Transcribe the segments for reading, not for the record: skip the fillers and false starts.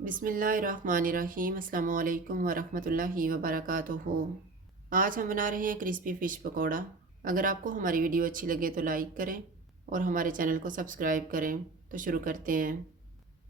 बिस्मिल्लाहिर्रहमानिर्रहीम अस्सलामु अलैकुम वरहमतुल्लाहि वबरकातुहू। आज हम बना रहे हैं क्रिस्पी फ़िश पकौड़ा। अगर आपको हमारी वीडियो अच्छी लगे तो लाइक करें और हमारे चैनल को सब्सक्राइब करें। तो शुरू करते हैं।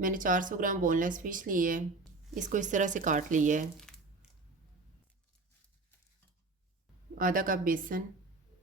मैंने 400 ग्राम बोनलेस फ़िश ली है। इसको इस तरह से काट लिया है। आधा कप बेसन,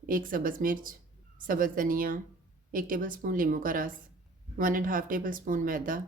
एक सब्ज़ मिर्च, सब्ज़ धनिया, 1 टेबलस्पून नींबू का रस, 1.5 टेबलस्पून मैदा।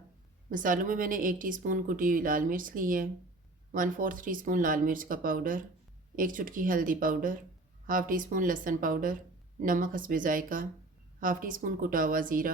मसालों में मैंने 1 टीस्पून कुटी हुई लाल मिर्च ली है, 1/4 टीस्पून लाल मिर्च का पाउडर, 1 चुटकी हल्दी पाउडर, हाफ़ टी स्पून लहसुन पाउडर, नमक हस्बे ज़ायका, हाफ़ टी स्पून कुटा हुआ ज़ीरा,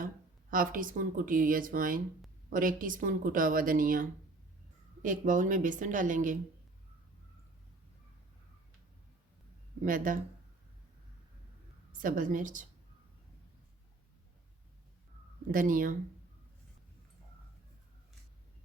हाफ़ टी स्पून कुटी हुई अजवाइन और 1 टीस्पून कुटा हुआ धनिया। एक बाउल में बेसन डालेंगे, मैदा, सब्ज़ मिर्च, धनिया,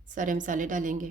सारे मसाले डालेंगे,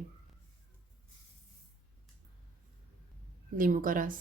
नींबू का रस,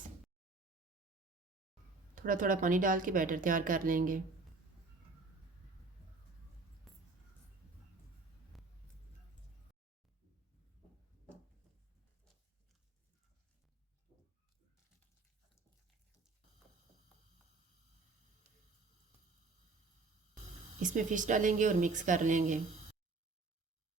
थोड़ा थोड़ा पानी डाल के बैटर तैयार कर लेंगे। इसमें फ़िश डालेंगे और मिक्स कर लेंगे।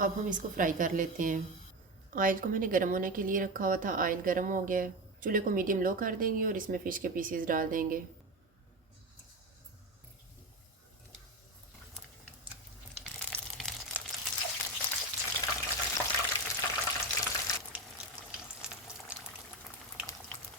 अब हम इसको फ्राई कर लेते हैं। ऑयल को मैंने गर्म होने के लिए रखा हुआ था। ऑयल गर्म हो गया है। चूल्हे को मीडियम लो कर देंगे और इसमें फ़िश के पीसेस डाल देंगे।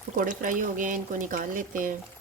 पकौड़े फ्राई हो गए हैं, इनको निकाल लेते हैं।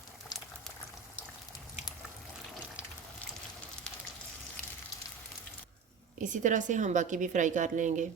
इसी तरह से हम बाकी भी फ्राई कर लेंगे।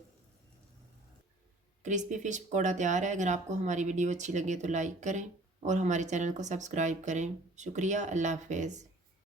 क्रिस्पी फ़िश पकौड़ा तैयार है। अगर आपको हमारी वीडियो अच्छी लगे तो लाइक करें और हमारे चैनल को सब्सक्राइब करें। शुक्रिया। अल्लाह हाफ़िज़।